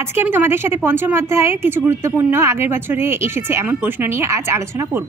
আজকে আমি তোমাদের সাথে পঞ্চম অধ্যায়ের কিছু গুরুত্বপূর্ণ আগের বছরে এসেছে এমন প্রশ্ন নিয়ে আজ আলোচনা করব।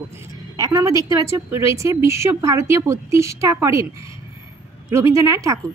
1 নম্বর দেখতে পাচ্ছ রয়েছে বিশ্বভারতীয় প্রতিষ্ঠা করেন রবীন্দ্রনাথ ঠাকুর।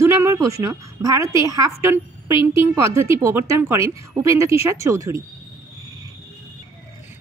2 নম্বর প্রশ্ন ভারতে হাফ টোন প্রিন্টিং পদ্ধতি প্রবর্তন করেন উপেন্দ্র কিশোর চৌধুরী।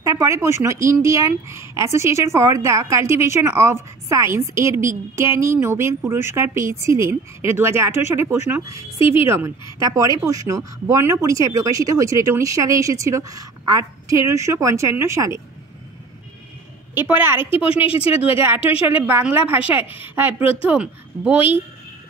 তারপরে প্রশ্ন Indian association for the cultivation of science এর বিজ্ঞানী নোবেল পুরস্কার পেয়েছিলেন, এটা 2018 সালে প্রশ্ন, সিভি রমন। তারপরে প্রশ্ন বর্ণ পরিচয় প্রকাশিত হয়েছিল, এটা 19 সালে এসেছিল 1855 সালে। এরপরে আরেকটি প্রশ্ন এসেছিল 2018 সালে বাংলা ভাষায়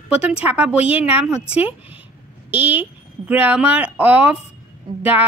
প্রথম ছাপা বইয়ের নাম হচ্ছে a grammar of the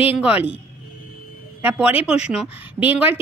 Bengali. তারপরে প্রশ্ন বেঙ্গল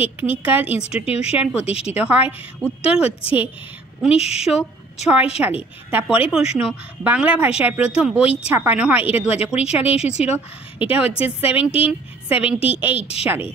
টেকনিক্যাল ইনস্টিটিউশন প্রতিষ্ঠিত হয়, উত্তর হচ্ছে 1906 সালে। তারপরে প্রশ্ন বাংলা ভাষায় প্রথম বই ছাপানো হয়, এটা 2020 সালে এসেছিল, এটা হচ্ছে 1778 সালে।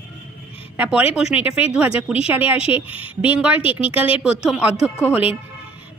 তারপরে প্রশ্ন এটা ফের 2020 সালে আসে, বেঙ্গল টেকনিক্যালের প্রথম অধ্যক্ষ হলেন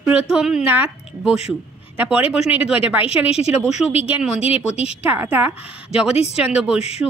প্রথমনাথ বসু। তারপরে প্রশ্ন এটা 2022 সালে এসেছিল, বসু বিজ্ঞান মন্দিরের প্রতিষ্ঠাতা জগদীশচন্দ্র বসু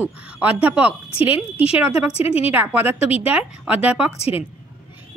অধ্যাপক ছিলেন, কিসের অধ্যাপক ছিলেন? তিনি পদার্থবিদ্যার অধ্যাপক ছিলেন।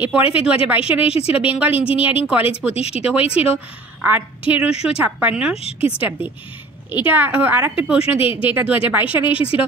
এরপরে ফের 2022 সালে এসেছিল, বেঙ্গল ইঞ্জিনিয়ারিং কলেজ প্রতিষ্ঠিত হয়েছিল 1856 খ্রিস্টাব্দে। এটা আর একটা প্রশ্ন যেটা 2022 সালে এসেছিল,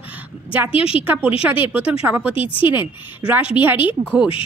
জাতীয় শিক্ষা পরিষদের প্রথম সভাপতি ছিলেন রাসবিহারী ঘোষ।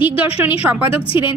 দিগদর্শনী সম্পাদক ছিলেন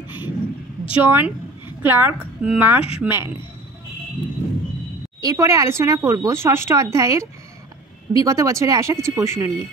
জন ক্লার্ক মার্শম্যান। এরপরে আলোচনা করব 6ষ্ঠ অধ্যায়ের বিগত বছরে আসা কিছু প্রশ্ন নিয়ে।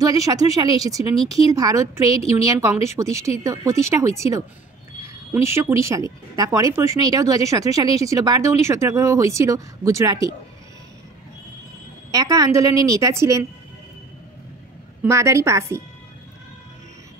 2017 সালে এসেছিল, নিখিল ভারত ট্রেড ইউনিয়ন কংগ্রেস প্রতিষ্ঠা হয়েছিল 1920 সালে। তারপরে প্রশ্ন এটাও 2017 সালে এসেছিল, বারদৌলি সত্যাগ্রহ হয়েছিল গুজরাটে। একা আন্দোলনের নেতা ছিলেন মাদারি পাসি।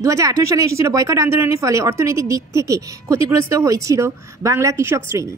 2018 সালে এসেছিল, বয়কট আন্দোলনের ফলে অর্থনৈতিক দিক থেকে ক্ষতিগ্রস্ত হয়েছিল বাংলা কৃষক শ্রেণী।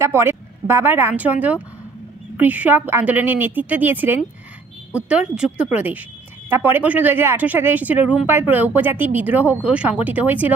তারপরে বাবা রামচন্দ্র কৃষক আন্দোলনের নেতৃত্ব দিয়েছিলেন উত্তর যুক্তপ্রদেশ। তারপরে প্রশ্ন 2018 সালে এসেছিল, রুমপাল উপজাতি বিদ্রোহ সংগঠিত হয়েছিল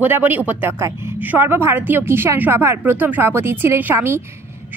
গোদাবরী উপত্যকায়। সর্বভারতীয় কিষাণ সভার প্রথম সভাপতি ছিলেন স্বামী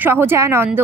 সহজানন্দ।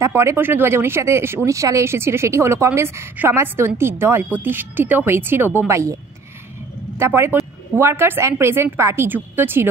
তারপরে প্রশ্ন 2019 সালে এসেছিল, সেটি হলো কংগ্রেস সমাজতন্ত্রী দল প্রতিষ্ঠিত হয়েছিল বোম্বাইয়ে। তারপরে ওয়ার্কার্স অ্যান্ড প্রেজেন্ট পার্টি যুক্ত ছিল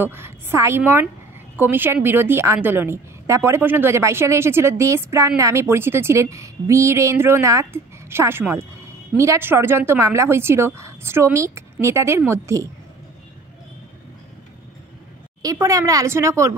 সাইমন কমিশন বিরোধী আন্দোলনে। তারপরে প্রশ্ন 2022 সালে এসেছিল, দেশপ্রাণ নামে পরিচিত ছিলেন বীরেন্দ্রনাথ শাসমল। মিরাট ষড়যন্ত্র মামলা হয়েছিল শ্রমিক নেতাদের মধ্যে। এরপরে আমরা আলোচনা করব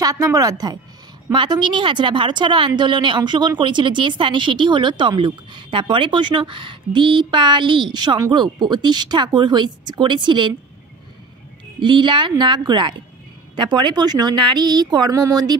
7 নম্বর অধ্যায়। মাতঙ্গিনী হাজরা ভারত ছাড়ো আন্দোলনে অংশগ্রহণ করেছিল যে স্থানে, সেটি হলো তমলুক। তারপরে প্রশ্ন দীপালি সংগ্রহ প্রতিষ্ঠা করেছিলেন লীলা নাগ রায়। তারপরে প্রশ্ন নারী কর্ম মন্দির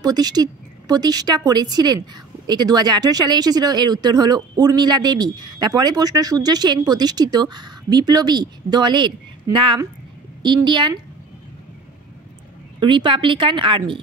প্রতিষ্ঠা করেছিলেন, এটা 2018 সালে এসেছিল, এর উত্তর হলো উর্মিলা দেবী। তারপরে প্রশ্ন সূর্য সেন প্রতিষ্ঠিত বিপ্লবী দলের নাম ইন্ডিয়ান রিপাবলিকান আর্মি।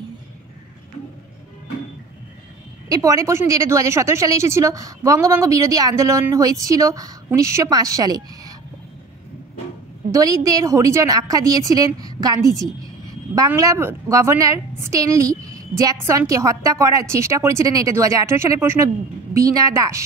এরপরে প্রশ্ন যেটা 2017 সালে এসেছিল, বঙ্গভঙ্গ বিরোধী আন্দোলন হয়েছিল 1905 সালে। দলিতদের হরিজন আখ্যা দিয়েছিলেন গান্ধীজি। বাংলা গভর্নর স্ট্যানলি জ্যাকসনকে হত্যা করার চেষ্টা করেছিলেন, এটা 2018 সালের প্রশ্ন, বীণা দাস।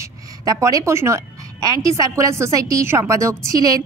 তারপরে প্রশ্ন অ্যান্টি সার্কুলার সোসাইটি সম্পাদক ছিলেন,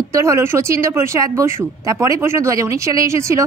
উত্তর হলো শচীন্দ্র প্রসাদ বসু। তারপরে প্রশ্ন 2019 সালে এসেছিল,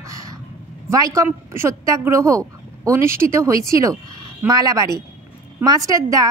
ভাইকম সত্যাগ্রহ অনুষ্ঠিত হয়েছিল মালাবারে। মাস্টার দা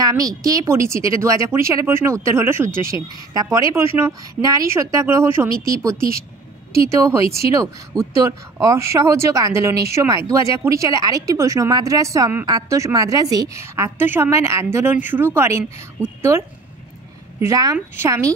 নামে কে পরিচিত, এটা 2020 সালের প্রশ্ন, উত্তর হলো সূর্য সেন। তারপরে প্রশ্ন নারী সত্যাগ্রহ সমিতি প্রতিষ্ঠিত হয়েছিল, উত্তর অসহযোগ আন্দোলনের সময়। 2020 সালে আরেকটি প্রশ্ন, মাদ্রাজে আত্মসম্মান আন্দোলন শুরু করেন, উত্তর রামস্বামী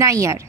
নাইয়ার।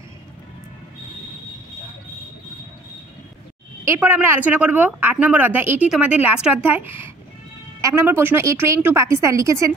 এরপর আমরা আলোচনা করব 8 নম্বর অধ্যায়, এটি তোমাদের লাস্ট অধ্যায়। 1 নম্বর প্রশ্ন এ ট্রেন টু পাকিস্তান লিখেছেন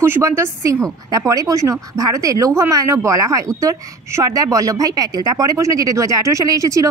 খুশবন্ত সিংহ। তারপরে প্রশ্ন ভারতের লৌহ মানব বলা হয়, উত্তর সর্দার বল্লভভাই প্যাটেল। তারপরে প্রশ্ন যেটা 2018 সালে এসেছিল,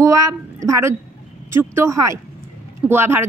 গোয়া ভারত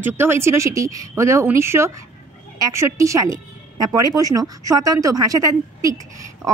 যুক্ত হয়েছিল, সেটি হলো 1961 সালে। তারপরে প্রশ্ন স্বতন্ত্র ভাষাতান্ত্রিক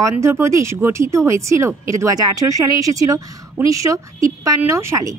অন্ধ্রপ্রদেশ গঠিত হয়েছিল, এটা 2018 সালে এসেছিল 1953 সালে।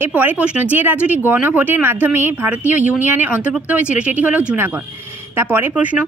এরপরে প্রশ্ন, যে রাজ্যটি গণভোটের মাধ্যমে ভারতীয় ইউনিয়নে অন্তর্ভুক্ত হয়েছিল সেটি হলো জুনাগড়। তারপরে প্রশ্ন,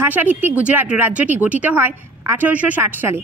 ভাষাভিত্তিক গুজরাট রাজ্যটি গঠিত হয় 1860 সালে।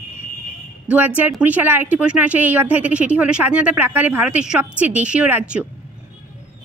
2020 সালে আরেকটি প্রশ্ন আসে এই অধ্যায় থেকে, সেটি হলো স্বাধীনতা প্রাক্কালে ভারতের সবচেয়ে দেশীয় রাজ্য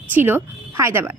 ছিল হায়দ্রাবাদ।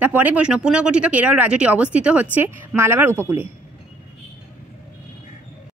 তারপরে প্রশ্ন, পুনর্গঠিত কেরল রাজ্যটি অবস্থিত হচ্ছে মালাবার উপকূলে।